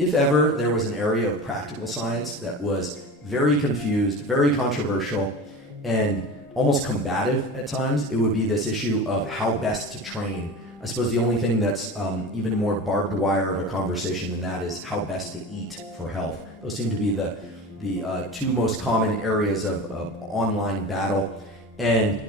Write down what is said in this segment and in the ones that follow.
If ever there was an area of practical science that was very confused, very controversial, and almost combative at times, it would be this issue of how best to train. I suppose the only thing that's even more barbed wire of a conversation than that is how best to eat for health. Those seem to be the two most common areas of online battle. And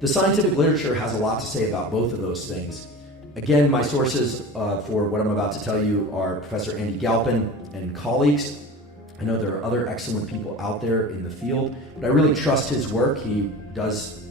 the scientific literature has a lot to say about both of those things. Again, my sources for what I'm about to tell you are Professor Andy Galpin and colleagues. I know there are other excellent people out there in the field, but I really trust his work. He does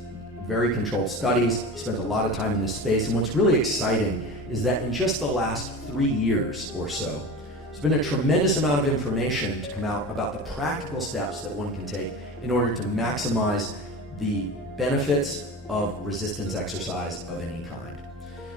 very controlled studies. He spends a lot of time in this space. And what's really exciting is that in just the last 3 years or so, there's been a tremendous amount of information to come out about the practical steps that one can take in order to maximize the benefits of resistance exercise of any kind.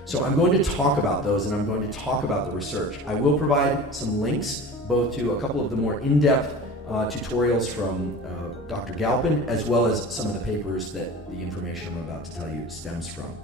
So I'm going to talk about those, and I'm going to talk about the research. I will provide some links both to a couple of the more in-depth tutorials from Dr. Galpin, as well as some of the papers that the information I'm about to tell you stems from.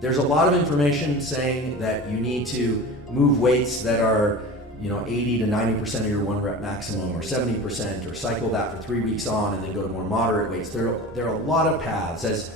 There's a lot of information saying that you need to move weights that are 80 to 90% of your 1 rep maximum, or 70%, or cycle that for 3 weeks on and then go to more moderate weights. There are a lot of paths, as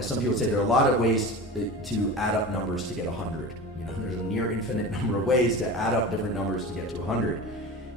some people say, there are a lot of ways to add up numbers to get 100. There's a near infinite number of ways to add up different numbers to get to 100.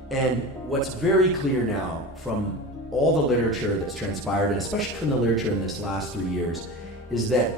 And what's very clear now from all the literature that's transpired, and especially from the literature in this last 3 years, is that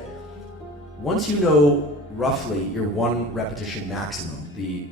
once you know roughly your 1 repetition maximum, the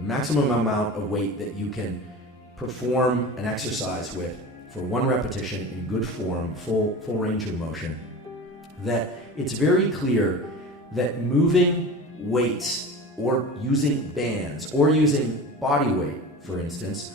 maximum amount of weight that you can perform an exercise with for 1 repetition in good form, full range of motion, that it's very clear that moving weights or using bands or using body weight, for instance,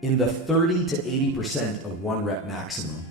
in the 30 to 80% of 1 rep maximum,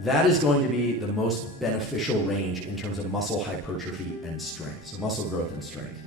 that is going to be the most beneficial range in terms of muscle hypertrophy and strength, so muscle growth and strength.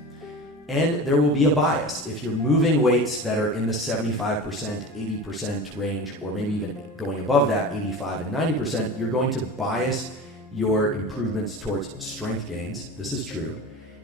And there will be a bias. If you're moving weights that are in the 75%, 80% range, or maybe even going above that, 85 and 90%, you're going to bias your improvements towards strength gains. This is true.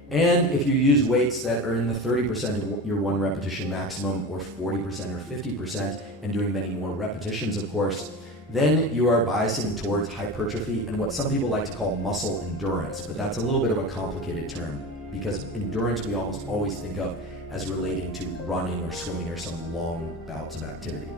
And if you use weights that are in the 30% of your 1 repetition maximum, or 40% or 50%, and doing many more repetitions, of course, then you are biasing towards hypertrophy and what some people like to call muscle endurance. But that's a little bit of a complicated term, because endurance we almost always think of as relating to running or swimming or some long bouts of activity.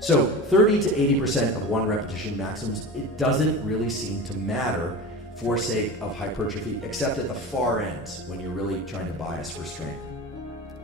So 30 to 80% of 1 repetition maximums, it doesn't really seem to matter for sake of hypertrophy, except at the far ends when you're really trying to bias for strength.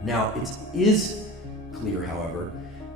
Now, it is clear, however,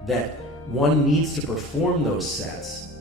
that one needs to perform those sets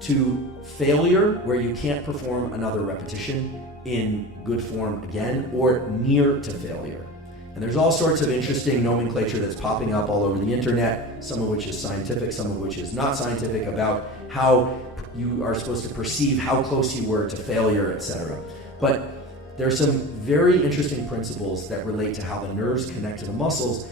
to failure, where you can't perform another repetition in good form again, or near to failure. And there's all sorts of interesting nomenclature that's popping up all over the internet, some of which is scientific, some of which is not scientific, about how you are supposed to perceive how close you were to failure, etc. But there's some very interesting principles that relate to how the nerves connect to the muscles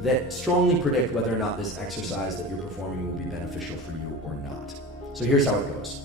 that strongly predict whether or not this exercise that you're performing will be beneficial for you or not. So here's how it goes.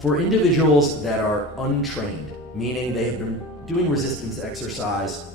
For individuals that are untrained, meaning they have been doing resistance exercise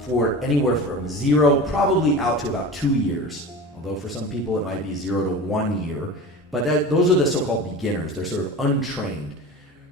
for anywhere from 0 probably out to about 2 years, although for some people it might be 0 to 1 year, but those are the so-called beginners. They're sort of untrained.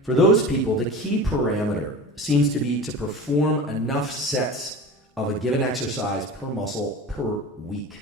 For those people, the key parameter seems to be to perform enough sets of a given exercise per muscle per week.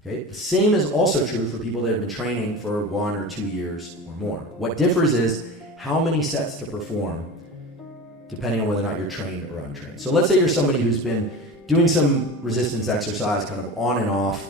Okay? The same is also true for people that have been training for 1 or 2 years or more. What differs is how many sets to perform depending on whether or not you're trained or untrained. So let's say you're somebody who's been doing some resistance exercise kind of on and off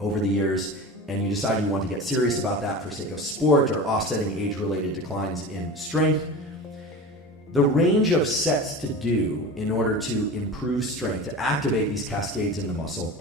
over the years, and you decide you want to get serious about that for sake of sport or offsetting age-related declines in strength. The range of sets to do in order to improve strength, to activate these cascades in the muscle,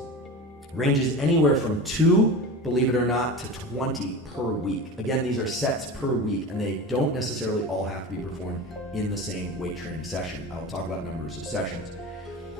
ranges anywhere from 2, believe it or not, to 20 per week. Again, these are sets per week, and they don't necessarily all have to be performed in the same weight training session. I'll talk about numbers of sessions.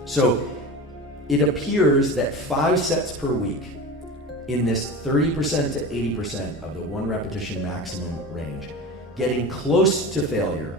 So it appears that 5 sets per week in this 30% to 80% of the 1 repetition maximum range, getting close to failure,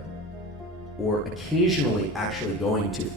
or occasionally actually going to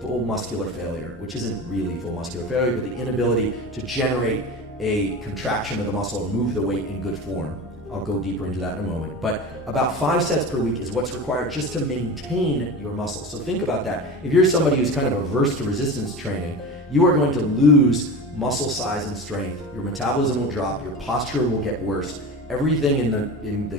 full muscular failure, which isn't really full muscular failure, but the inability to generate a contraction of the muscle or move the weight in good form. I'll go deeper into that in a moment. But about 5 sets per week is what's required just to maintain your muscle. So think about that. If you're somebody who's kind of averse to resistance training, you are going to lose muscle size and strength. Your metabolism will drop, your posture will get worse. Everything in the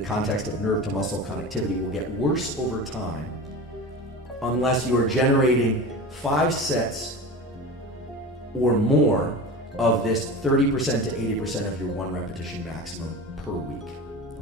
context of nerve to muscle connectivity will get worse over time unless you are generating 5 sets or more of this 30% to 80% of your 1 repetition maximum per week.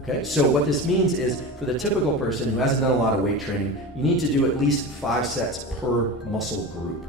Okay, so what this means is for the typical person who hasn't done a lot of weight training, you need to do at least 5 sets per muscle group.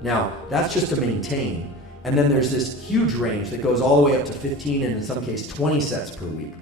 Now, that's just to maintain. And then there's this huge range that goes all the way up to 15 and in some cases 20 sets per week.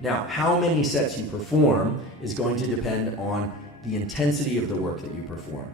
Now, how many sets you perform is going to depend on the intensity of the work that you perform.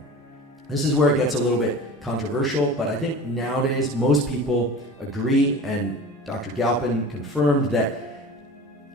This is where it gets a little bit controversial, but I think nowadays most people agree, and Dr. Galpin confirmed that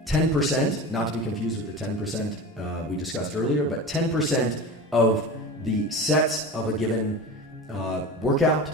10%, not to be confused with the 10% we discussed earlier, but 10% of the sets of a given workout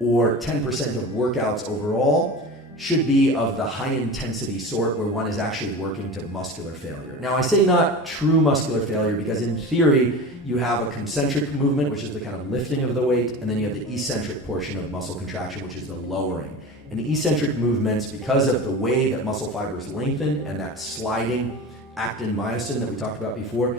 or 10% of workouts overall should be of the high intensity sort where one is actually working to muscular failure. Now, I say not true muscular failure because in theory, you have a concentric movement, which is the kind of lifting of the weight, and then you have the eccentric portion of muscle contraction, which is the lowering. And eccentric movements, because of the way that muscle fibers lengthen and that sliding actin-myosin that we talked about before,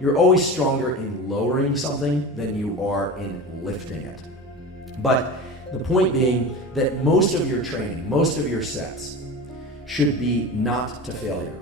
you're always stronger in lowering something than you are in lifting it. But the point being that most of your training, most of your sets should be not to failure.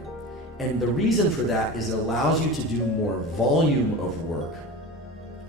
And the reason for that is it allows you to do more volume of work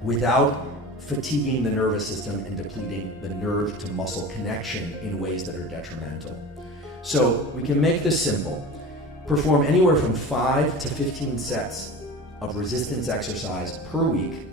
without fatiguing the nervous system and depleting the nerve to muscle connection in ways that are detrimental. So we can make this simple. Perform anywhere from 5 to 15 sets of resistance exercise per week,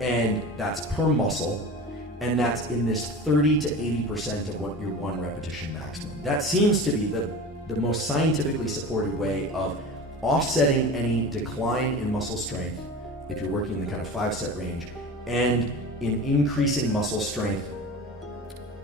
and that's per muscle, and that's in this 30 to 80% of what your 1 repetition maximum. That seems to be the most scientifically supported way of offsetting any decline in muscle strength if you're working in the kind of 5-set range, and in increasing muscle strength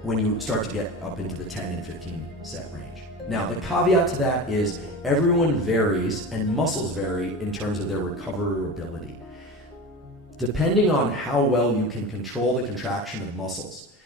when you start to get up into the 10 and 15 set range. Now, the caveat to that is everyone varies and muscles vary in terms of their recoverability. Depending on how well you can control the contraction of muscles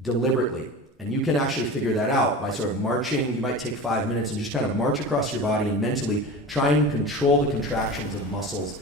deliberately, and you can actually figure that out by sort of marching. You might take 5 minutes and just kind of march across your body and mentally try and control the contractions of muscles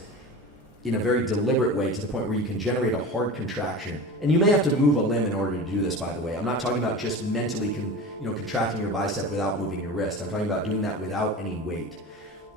in a very deliberate way to the point where you can generate a hard contraction. And you may have to move a limb in order to do this, by the way. I'm not talking about just mentally contracting your bicep without moving your wrist. I'm talking about doing that without any weight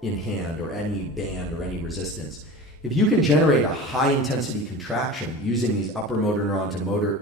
in hand or any band or any resistance. If you can generate a high intensity contraction using these upper motor neuron to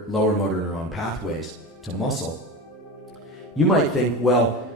lower motor neuron pathways to muscle, you might think, well,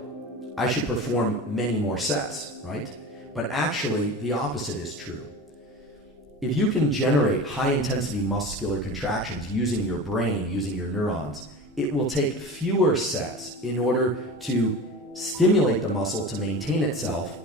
I should perform many more sets, right? But actually, the opposite is true. If you can generate high intensity muscular contractions using your brain, using your neurons, it will take fewer sets in order to stimulate the muscle to maintain itself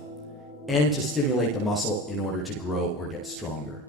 and to stimulate the muscle in order to grow or get stronger.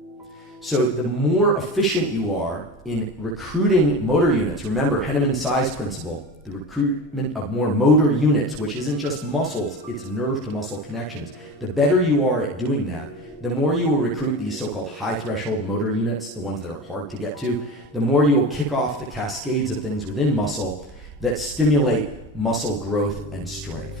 So the more efficient you are in recruiting motor units, remember Henneman's size principle, the recruitment of more motor units, which isn't just muscles, it's nerve to muscle connections. The better you are at doing that, the more you will recruit these so-called high threshold motor units, the ones that are hard to get to, the more you will kick off the cascades of things within muscle that stimulate muscle growth and strength.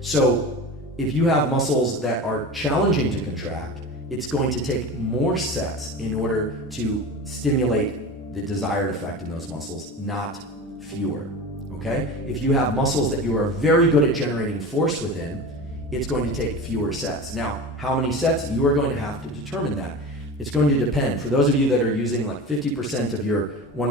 So if you have muscles that are challenging to contract, it's going to take more sets in order to stimulate the desired effect in those muscles, not fewer, okay? If you have muscles that you are very good at generating force within, it's going to take fewer sets. Now, how many sets? You are going to have to determine that. It's going to depend. For those of you that are using like 50% of your 1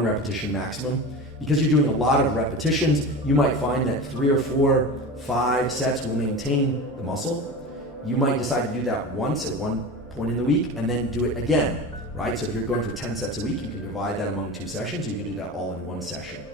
repetition maximum, because you're doing a lot of repetitions, you might find that 3 or 4, 5 sets will maintain the muscle. You might decide to do that once at one point in the week and then do it again, right? So if you're going for 10 sets a week, you can divide that among 2 sessions. You can do that all in 1 session.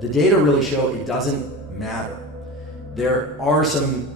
The data really show it doesn't matter. There are some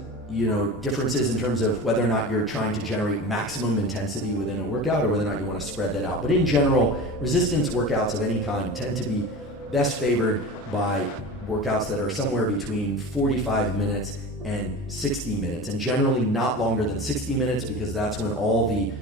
differences in terms of whether or not you're trying to generate maximum intensity within a workout or whether or not you want to spread that out. But in general, resistance workouts of any kind tend to be best favored by workouts that are somewhere between 45 minutes and 60 minutes, and generally not longer than 60 minutes, because that's when all the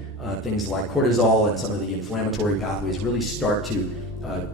things like cortisol and some of the inflammatory pathways really start to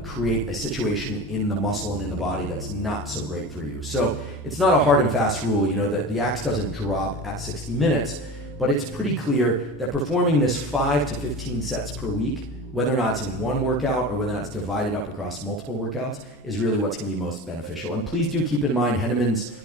create a situation in the muscle and in the body that's not so great for you. So it's not a hard and fast rule, that the axe doesn't drop at 60 minutes, but it's pretty clear that performing this 5 to 15 sets per week, whether or not it's in one workout or whether or not it's divided up across multiple workouts, is really what's going to be most beneficial. And please do keep in mind Henneman's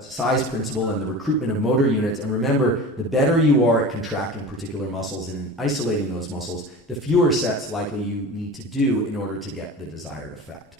size principle and the recruitment of motor units. And remember, the better you are at contracting particular muscles and isolating those muscles, the fewer sets likely you need to do in order to get the desired effect.